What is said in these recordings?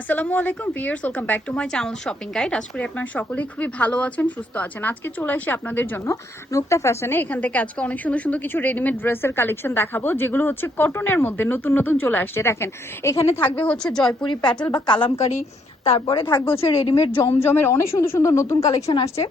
আসসালামু আলাইকুম viewers, welcome back to my channel shopping guide. আশা করি আপনারা সকলেই খুবই ভালো আছেন, সুস্থ আছেন। আজকে চলে আসি আপনাদের জন্য নুক্তা ফ্যাশনে। এখান থেকে আজকে অনেক সুন্দর সুন্দর কিছু রেডিমেড ড্রেসের কালেকশন দেখাবো, যেগুলো হচ্ছে কটনের মধ্যে নতুন নতুন চলে আসছে। দেখেন, এখানে থাকবে হচ্ছে জয়পুরি প্যাটেল বা কালামকারি, তারপরে থাকবে হচ্ছে রেডিমেড জমজমের অনেক সুন্দর সুন্দর নতুন কালেকশন আসছে,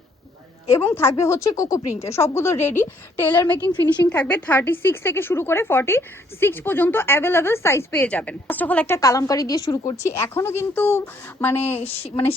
এবং থাকবে হচ্ছে কোকো প্রিন্টে। সবগুলো রেডি, টেলার মেকিং ফিনিশিং থাকবে। 36 থেকে শুরু করে 46 পর্যন্ত অ্যাভেলেবেল সাইজ পেয়ে যাবেন। ফার্স্ট অফ অল একটা কালামকারি দিয়ে শুরু করছি। এখনো কিন্তু মানে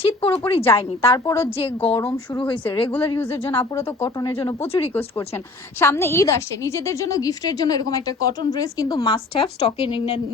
শীত পুরোপুরি যায়নি, তারপরও যে গরম শুরু হয়েছে রেগুলার ইউজের জন্য। আপুরা তো কটনের জন্য প্রচুর রিকোয়েস্ট করছেন। সামনে ঈদ আসছে, নিজেদের জন্য গিফটের জন্য এরকম একটা কটন ড্রেস কিন্তু মাস্ট হ্যাভ, স্টকে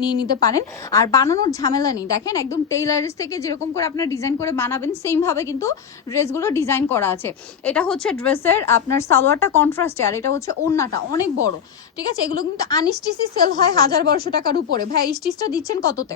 নিয়ে নিতে পারেন। আর বানানোর ঝামেলা নেই। দেখেন, একদম টেইলার্স থেকে যেরকম করে আপনার ডিজাইন করে বানাবেন সেম ভাবে কিন্তু ড্রেসগুলো ডিজাইন করা আছে। এটা হচ্ছে ড্রেসের আপনার সালোয়ারটা কন্ট্রাস্টে, আর এটা হচ্ছে ওড়নাটা অনেক বড়। ঠিক আছে, এগুলো কিন্তু আনস্টিচি সেল হয় 1000-1200 টাকার উপরে। ভাই স্টিচটা দিচ্ছেন কততে?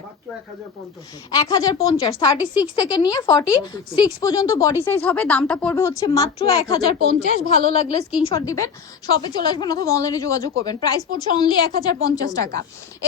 1050। 36 থেকে নিয়ে 46 পর্যন্ত বডি সাইজ হবে। দামটা পড়বে হচ্ছে মাত্র 1050। ভালো লাগলে স্ক্রিনশট দিবেন, শপে চলে আসবেন অথবা অনলাইনে যোগাযোগ করবেন। প্রাইস পড়ছে অনলি 1050 টাকা।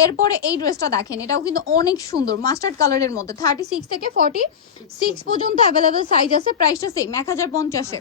এরপরে এই ড্রেসটা দেখেন, এটাও কিন্তু অনেক সুন্দর মাস্টার্ড কালারের মধ্যে। 36 থেকে 46 পর্যন্ত অ্যাভেলেবেল সাইজ আছে। প্রাইসটা সেম 1050-এ।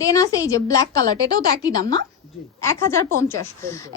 দেন আছে এই যে ব্ল্যাক কালার, এটাও তো একই দাম না? 1050।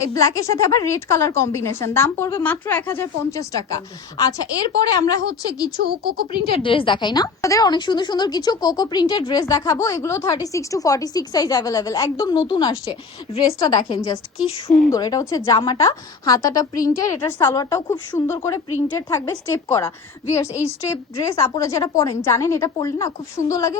এই ব্ল্যাকের সাথে আবার রেড কালার কম্বিনেশন, দাম পড়বে মাত্র 1050 টাকা। আচ্ছা, এরপরে আমরা হচ্ছে কিছু কোকো প্রিন্টেড ড্রেস দেখাই না, তাদের অনেক সুন্দর সুন্দর কিছু কোকো প্রিন্টেড ড্রেস দেখাবো। এগুলো 36 to 46 সাইজ অ্যাভেলেবেল, একদম নতুন আসছে। ড্রেসটা দেখেন জাস্ট কি সুন্দর। এটা হচ্ছে জামাটা, হাতাটা প্রিন্টেড, এটার সালোয়ারটাও খুব সুন্দর করে প্রিন্টেড থাকবে, স্টেপ করা। ভিউয়ার্স, এই স্টেপ ড্রেস আপুরা যারা পরেন জানেন, এটা পরলে না খুব সুন্দর লাগে।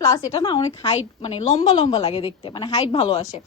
প্লাস এটা না অনেক হাইট, মানে লম্বা লম্বা লাগে দেখতে, মানে হাইট ভালো আসে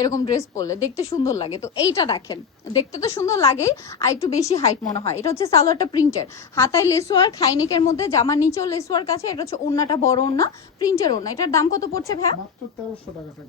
এরকম ড্রেস পরলে, দেখতে সুন্দর লাগে। তো এইটা দেখেন, দেখতে তো সুন্দর লাগেই, আর একটু বেশি হাইট মনে হয়। এটা হচ্ছে সালোয়ারটা প্রিন্টের, হাতায় লেস ওয়ার্ক, হাইনেকের মধ্যে, জামার নিচেও লেস ওয়ার্ক আছে। এটা হচ্ছে ওড়নাটা বড় ওড়না, প্রিন্টের ওড়না। এটার দাম কত পড়ছে ভাইয়া?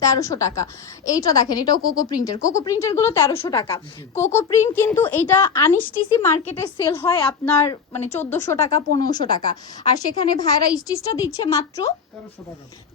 1300 টাকা। এইটা দেখেন, এটাও কোকো প্রিন্টের। কোকো প্রিন্টের গুলো 1300 টাকা। কোকো প্রিন্ট কিন্তু এইটা আনস্টিচি মার্কেটে সেল হয় আপনার মানে 1400 টাকা 1500 টাকা, আর সেখানে ভাইরা স্টিচটা দিচ্ছে মাত্র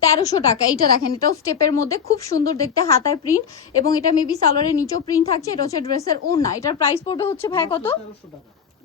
1300 টাকা। এইটা দেখেন, এটাও স্টেপের মধ্যে খুব সুন্দর দেখতে, হাতায় প্রিন্ট, এবং এটা মেবি সালোয়ারের নিচেও প্রিন্ট থাকছে। এটা হচ্ছে ড্রেসের ওড়না। এটার প্রাইস পড়বে হচ্ছে ভাই কত?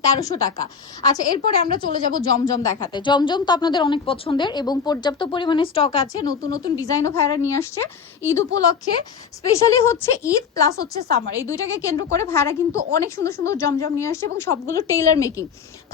1300 টাকা। আচ্ছা, এরপরে আমরা চলে যাব জমজম দেখাতে। জমজম তো আপনাদের অনেক পছন্দের এবং পর্যাপ্ত পরিমাণে স্টক আছে। নতুন নতুন ডিজাইনও ভাইরা নিয়ে আসছে ঈদ উপলক্ষে। স্পেশালি হচ্ছে ঈদ প্লাস হচ্ছে সামার, এই দুইটাকে কেন্দ্র করে ভাইরা কিন্তু অনেক সুন্দর সুন্দর জমজম নিয়ে আসছে, এবং সবগুলো Taylor making.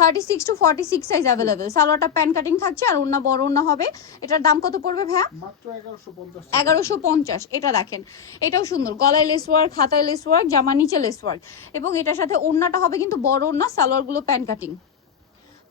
36 to 46 size available. সালোয়ারটা প্যান কাটিং থাকছে, আর ওড়না বড় ওড়না হবে। এটার দাম কত পড়বে ভাইয়া? মাত্র 1150। 1150। এটা দেখেন, এটাও সুন্দর, গলায় লেস ওয়ার্ক, হাতায় লেস ওয়ার্ক, জামা নিচে লেস ওয়ার্ক, এবং এটার সাথে ওড়নাটা হবে কিন্তু বড় ওড়না, সালোয়ারগুলো প্যান কাটিং।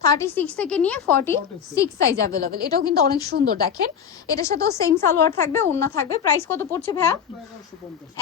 36 থেকে নিয়ে 46 সাইজ অ্যাভেলেবেল। এটাও কিন্তু অনেক সুন্দর। দেখেন, এটার সাথেও সেম সালোয়ার থাকবে, ওড়না থাকবে। প্রাইস কত পড়ছে ভাইয়া?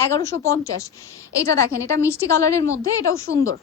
1150। এটা দেখেন, এটা মিষ্টি কালারের মধ্যে, এটাও সুন্দর,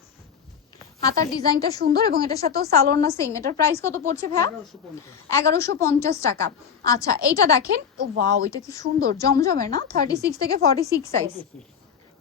হাতার ডিজাইনটা সুন্দর, এবং এটার সাথেও সালোয়ার না সেম। এটার প্রাইস কত পড়ছে ভাইয়া? 1150 টাকা। আচ্ছা, এইটা দেখেন, ওয়াও, এটা কি সুন্দর, জমজমের না? 36 থেকে 46 সাইজ।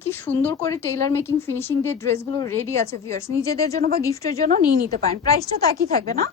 কি সুন্দর করে টেইলার মেকিং ফিনিশিং দিয়ে ড্রেসগুলো রেডি আছে ভিউয়ার্স, নিজেদের জন্য বা গিফটের জন্য নিয়ে নিতে পারেন। প্রাইসটা তো একই থাকবে না?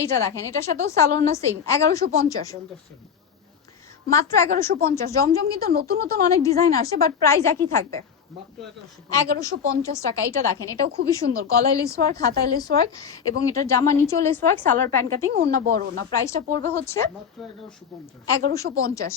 এইটা দেখেন, এটার সাথেও সালোয়ার না সেম। 1150, মাত্র 1150। জমজম কিন্তু নতুন নতুন অনেক ডিজাইন আসে, বাট প্রাইস একই থাকবে, 1150 টাকা। এটা দেখেন, এটাও খুবই সুন্দর, গলায় লেস ওয়ার্ক, হাতায় লেস ওয়ার্ক, এবং এটার জামা নিচেও less work, salwar pant cutting, ওড়না বড় ওড়না। প্রাইসটা পড়বে হচ্ছে 1150।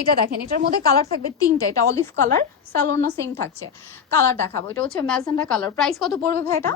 এটা দেখেন, এটার মধ্যে কালার থাকবে তিনটা। এটা অলিভ কালার, সালোয়ার না সেম থাকছে। কালার দেখাবো, এটা হচ্ছে ম্যাজেন্টা কালার। প্রাইস কত পড়বে ভাই এটা?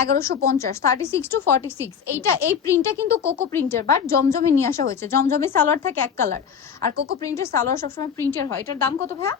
1150। 36 to 46। এইটা, এই প্রিন্টটা কিন্তু কোকো প্রিন্টের, বাট জমজমে নিয়ে আসা হয়েছে। জমজমে সালোয়ার থাকে এক কালার, আর কোকো প্রিন্টের সালোয়ার সবসময় প্রিন্টের হয়। এটার দাম কত ভাইয়া?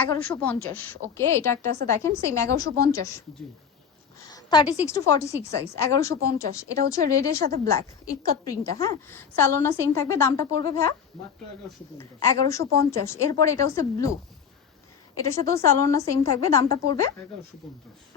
1150। ওকে, এটা একটা আছে দেখেন, সেম 1150। 36 to 46 size, 1150। এটা হচ্ছে রেড এর সাথে ব্ল্যাক ইক্কাত প্রিন্টটা। হ্যাঁ, সালোনা সেম থাকবে। দামটা পড়বে ভাইয়া? 1150। এরপর এটা হচ্ছে ব্লু, এটার সাথেও সালোনা সেম থাকবে। দামটা পড়বে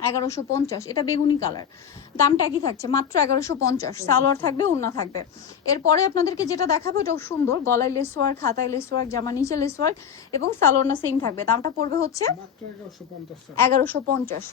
1150। এটা বেগুনি কালার, দামটা একই থাকছে, মাত্র 1150। সালোয়ার থাকবে, ওড়না থাকবে। এরপরে আপনাদেরকে যেটা দেখাবো, এটাও সুন্দর, গলায় লেস ওয়ার্ক, হাতায় লেস ওয়ার্ক, জামা নিচে লেস ওয়ার্ক, এবং সালোয়ার সেম থাকবে। দামটা পড়বে হচ্ছে 1150।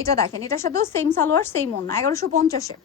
এটা দেখেন, এটার সাথেও সেম সালোয়ার সেম ওড়না, 1150-এ।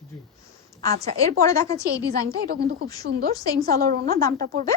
আচ্ছা, এরপরে দেখাচ্ছি এই ডিজাইনটা। এটা কিন্তু খুব সুন্দর, সেম সালোয়ার ওড়না। দামটা পড়বে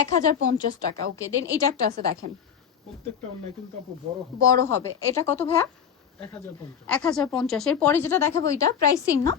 1050 টাকা। ওকে, দেন এটা একটা আছে দেখেন, প্রত্যেকটা অন্য কিন্তু আপু বড় হবে। বড় হবে। এটা কত ভাইয়া? 1050। এর পরে যেটা দেখাবো এটা প্রাইস সেম না,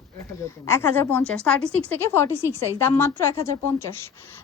1050 36 থেকে 46 সাইজ, দাম মাত্র 1050।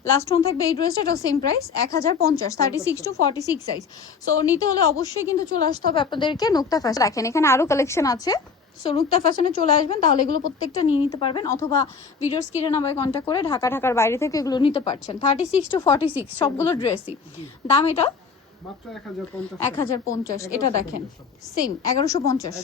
লাস্ট ওয়ান থাকবে এই ড্রেসটা, এটাও same price 1050 36 to 46 size. So নিতে হলে অবশ্যই কিন্তু চলে আসতে হবে আপনাদেরকে নুক্তা ফ্যাশন। দেখেন এখানে আরো কালেকশন আছে, সো নুক্তা ফ্যাশনে চলে আসবেন, তাহলে এগুলো প্রত্যেকটা নিয়ে নিতে পারবেন, অথবা ভিডিওর স্ক্রিনে নাম্বারে কন্ট্যাক্ট করে ঢাকার বাইরে থেকে এগুলো নিতে পারছেন। 36 টু 46 সবগুলো ড্রেসই। দাম এটা মাত্র 1050 1050। এটা দেখেন সেম 1150,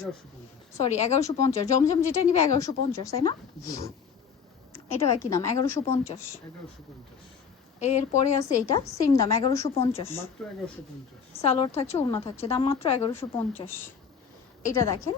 সরি 1150। জমজম যেটা নিবে 1150, তাই না? এটাও একই দাম 1150। এরপরে আছে এটা সেম দাম 1150, মাত্র 1150। সালোয়ার থাকছে, ওড়না থাকছে, দাম মাত্র 1150। এটা দেখেন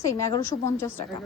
সেম 1150 টাকা,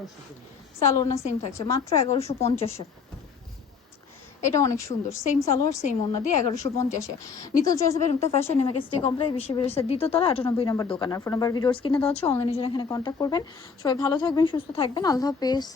সালোয়ার না সেম থাকছে মাত্র 1150। এটা অনেক সুন্দর, সেম সালোয়ার সেম ওড়না দিয়ে 1150-এ নিতে চয়েস হবে নুক্তা ফ্যাশন, নিমাকে সিটি কমপ্লেক্স, বিশ্ববিদ্যালয়ের দ্বিতীয়তলা 98 নম্বর দোকান। আর ফোন নাম্বার ভিডিওর স্ক্রিনে দেওয়া হচ্ছে, অনলাইনে জন্য এখানে কন্ট্যাক্ট করবেন। সবাই ভালো থাকবেন, সুস্থ থাকবেন, আল্লাহ হাফেজ।